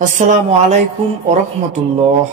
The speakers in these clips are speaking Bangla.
আসসালামু আলাইকুম ওরহমতুল্লাহ।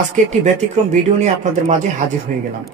আজকে একটি ব্যতিক্রম ভিডিও নিয়ে আপনাদের মাঝে হাজির হয়ে গেলাম।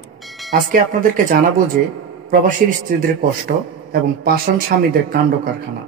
আজকে আপনাদেরকে জানাবো যে প্রবাসীর স্ত্রীদের কষ্ট এবং পাষাণ স্বামীদের কাণ্ড কারখানা।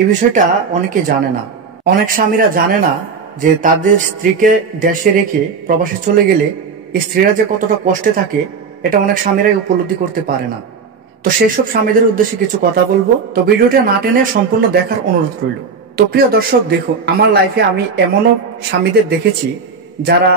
এই বিষয়টা অনেকে জানে না। অনেক স্বামীরা জানে না যে তাদের স্ত্রীকে দেশে রেখে প্রবাসে চলে গেলে স্ত্রীরা যে কতটা কষ্টে থাকে এটা অনেক স্বামীরাই উপলব্ধি করতে পারে না। তো সেই সব স্বামীদের উদ্দেশ্যে কিছু কথা বলবো। তো ভিডিওটা না টেনে সম্পূর্ণ দেখার অনুরোধ রইল। তো প্রিয় দর্শক, দেখুন, আমার লাইফে আমি এমনও স্বামীদের দেখেছি যারা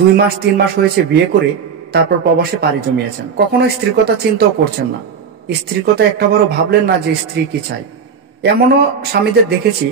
2 মাস 3 মাস হয়েছে বিয়ে করে তারপর প্রবাসে পাড়ি জমিয়েছেন। কখনো স্ত্রীর কথা চিন্তাও করছেন না, স্ত্রীর কথা একটাবারও ভাবলেন না যে স্ত্রী কি চাই। এমনও স্বামীদের দেখেছি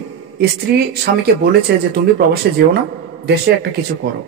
স্ত্রী স্বামীকে বলেছে যে তুমি প্রবাসে যেও না, দেশে একটা কিছু করো।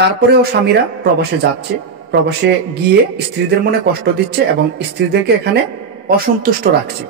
তারপরেও স্বামীরা প্রবাসে যাচ্ছে, প্রবাসে গিয়ে স্ত্রীদের মনে কষ্ট দিচ্ছে এবং স্ত্রীদেরকে এখানে অসন্তুষ্ট রাখছে।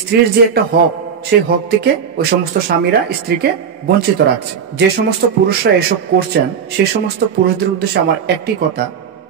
স্ত্রীর যে একটা হক, সেই হক থেকে ওই সমস্ত স্বামীরা স্ত্রীকে বঞ্চিত রাখছে। যে সমস্ত পুরুষরা এসব করছেন সেই সমস্ত পুরুষদের উদ্দেশ্যে আমার একটি কথা,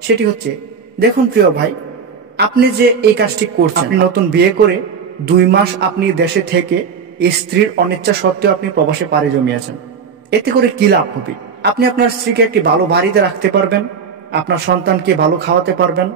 সেটি হচ্ছে, দেখুন প্রিয় ভাই, আপনি যে এই কাজটি করছেন, আপনি নতুন বিয়ে করে 2 মাস আপনি দেশে থেকে স্ত্রীর অনিচ্ছা সত্ত্বেও আপনি প্রবাসে পাড়ি জমিয়েছেন। এতে করে কি লাভ হবে? আপনি আপনার স্ত্রীকে একটি ভালো বাড়িতে রাখতে পারবেন, আপনার সন্তানকে ভালো খাওয়াতে পারবেন,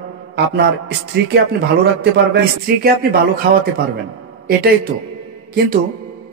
আপনার স্ত্রীকে আপনি ভালো রাখতে পারবেন, স্ত্রীকে আপনি ভালো খাওয়াতে পারবেন, এটাই তো। কিন্তু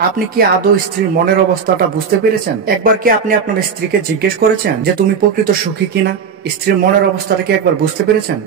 আপনি কি আদৌ স্ত্রীর মনের অবস্থাটা বুঝতে পেরেছেন? একবার কি আপনি আপনার স্ত্রীকে জিজ্ঞেস করেছেন যে তুমি প্রকৃত সুখী কিনা? স্ত্রীর মনের অবস্থাটা কি একবার বুঝতে পেরেছেন?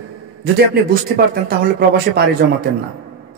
যদি আপনি বুঝতে পারতেন তাহলে প্রবাসে পাড়ি জমাতেন না,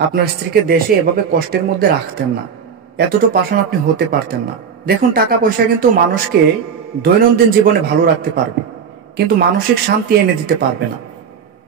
আপনার স্ত্রীকে দেশে এভাবে কষ্টের মধ্যে রাখতেন না, এতটুকু পাষাণ আপনি হতে পারতেন না। দেখুন, টাকা পয়সা কিন্তু মানুষকে দৈনন্দিন জীবনে ভালো রাখতে পারবে, কিন্তু মানসিক শান্তি এনে দিতে পারবে না।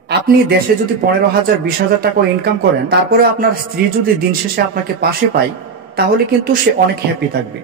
আপনি দেশে যদি 15,000 20,000 টাকা ইনকাম করেন, তারপরে আপনার স্ত্রী যদি দিন শেষে আপনাকে পাশে পায়, তাহলে কিন্তু সে অনেক হ্যাপি থাকবে।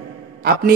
আপনি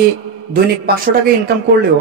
দৈনিক 500 টাকা ইনকাম করলেও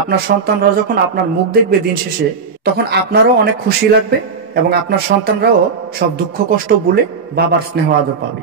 আপনার সন্তানরা যখন আপনার মুখ দেখবে দিন শেষে, তখন আপনারও অনেক খুশি লাগবে এবং আপনার সন্তানরাও সব দুঃখ কষ্ট ভুলে বাবার স্নেহ আদর পাবে।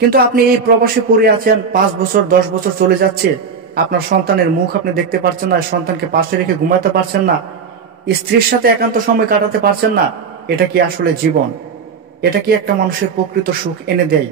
কিন্তু আপনি এই প্রবাসে পড়ে আছেন, 5 বছর 10 বছর চলে যাচ্ছে, আপনার সন্তানের মুখ আপনি দেখতে পারছেন না, সন্তানকে পাশে রেখে ঘুমাতে পারছেন না, স্ত্রীর সাথে একান্ত সময় কাটাতে পারছেন না। এটা কি আসলে জীবন? এটা কি একটা মানুষের প্রকৃত সুখ এনে দেয়?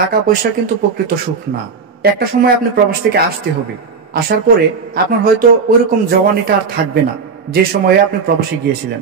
টাকা পয়সা কিন্তু প্রকৃত সুখ না। একটা সময় আপনি প্রবাস থেকে আসতে হবে, আসার পরে আপনার হয়তো ওইরকম জওয়ানিটা আর থাকবে না যে সময়ে আপনি প্রবাসে গিয়েছিলেন।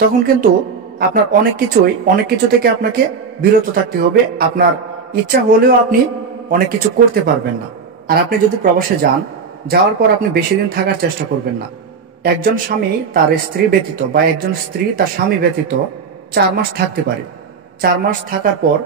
তখন কিন্তু আপনার অনেক কিছু থেকে আপনাকে বিরত থাকতে হবে। আপনার ইচ্ছা হলেও আপনি অনেক কিছু করতে পারবেন না। আর আপনি যদি প্রবাসে যান, যাওয়ার পর আপনি বেশি দিন থাকার চেষ্টা করবেন না। একজন স্বামী তার স্ত্রী ব্যতীত বা একজন স্ত্রী তার স্বামী ব্যতীত 4 মাস থাকতে পারে। 4 মাস থাকার পর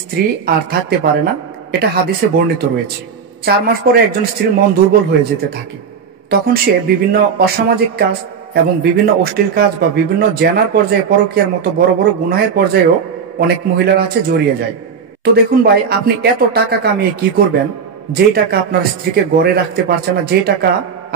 স্ত্রী আর থাকতে পারে না, এটা হাদিসে বর্ণিত রয়েছে। 4 মাস পরে একজন স্ত্রীর মন দুর্বল হয়ে যেতে থাকে, তখন সে বিভিন্ন অসামাজিক কাজ এবং বিভিন্ন অশ্লীল কাজ বা বিভিন্ন জেনার পর্যায়ে, পরকীয়ার মতো বড় বড় গুনাহের পর্যায়েও অনেক মহিলারা আছে জড়িয়ে যায়। তো দেখুন ভাই, আপনি এত টাকা কামিয়ে কি করবেন যেই টাকা আপনার স্ত্রীকে গড়ে রাখতে পারছে না, যেই টাকা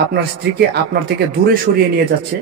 আপনার স্ত্রীকে আপনার থেকে দূরে সরিয়ে নিয়ে যাচ্ছে,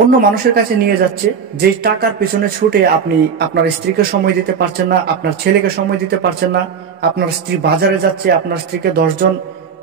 অন্য মানুষের কাছে নিয়ে যাচ্ছে। যেই টাকার পিছনে ছুটে আপনি আপনার স্ত্রীকে সময় দিতে পারছেন না, আপনার ছেলেকে সময় দিতে পারছেন না, আপনার স্ত্রী বাজারে যাচ্ছে, আপনার স্ত্রীকে 10 জন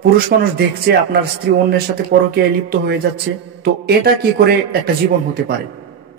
পুরুষ মানুষ দেখছে, আপনার স্ত্রী অন্যের সাথে পরকীয়ায় লিপ্ত হয়ে যাচ্ছে। তো এটা কি করে একটা জীবন হতে পারে?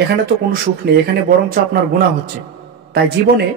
এখানে তো কোনো সুখ নেই, এখানে বরঞ্চ আপনার গুনাহ হচ্ছে। তাই জীবনে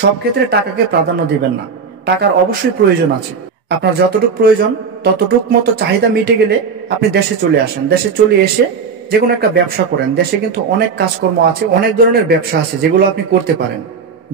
সব ক্ষেত্রে টাকাকে প্রাধান্য দিবেন না। টাকার অবশ্যই প্রয়োজন আছে, আপনার যতটুকু প্রয়োজন ততটুক মতো চাহিদা মিটে গেলে আপনি দেশে চলে আসেন। দেশে চলে এসে যে কোনো একটা ব্যবসা করেন। দেশে কিন্তু অনেক কাজকর্ম আছে, অনেক ধরনের ব্যবসা আছে যেগুলো আপনি করতে পারেন।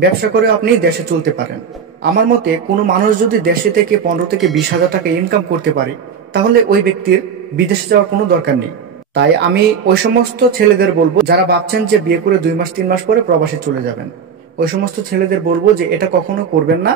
ব্যবসা করে আপনি দেশে চলতে পারেন। আমার মতে কোনো মানুষ যদি দেশে থেকে 15 থেকে 20,000 টাকা ইনকাম করতে পারে, তাহলে ওই ব্যক্তির বিদেশে যাওয়ার কোনো দরকার নেই। তাই আমি ওই সমস্ত ছেলেদের বলবো যারা ভাবছেন যে বিয়ে করে 2 মাস 3 মাস পরে প্রবাসে চলে যাবেন, ওই সমস্ত ছেলেদের বলবো যে এটা কখনো করবেন না।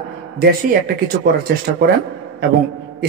দেশেই একটা কিছু করার চেষ্টা করেন এবং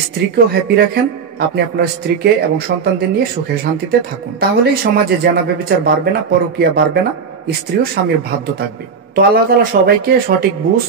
স্ত্রীকেও হ্যাপি রাখেন। আপনি আপনার স্ত্রীকে এবং সন্তানদের নিয়ে সুখে শান্তিতে থাকুন, তাহলেই সমাজে জেনা ব্যভিচার বাড়বে না, পরকীয়া বাড়বে না, স্ত্রীও স্বামীর বাধ্য থাকবে। তো আল্লাহ তাআলা সবাইকে সঠিক বুঝ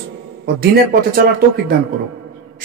ও দিনের পথে চলার তৌফিক দান করুক।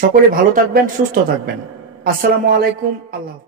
সকলে ভালো থাকবেন, সুস্থ থাকবেন। আসসালামু আলাইকুম। আল্লাহ।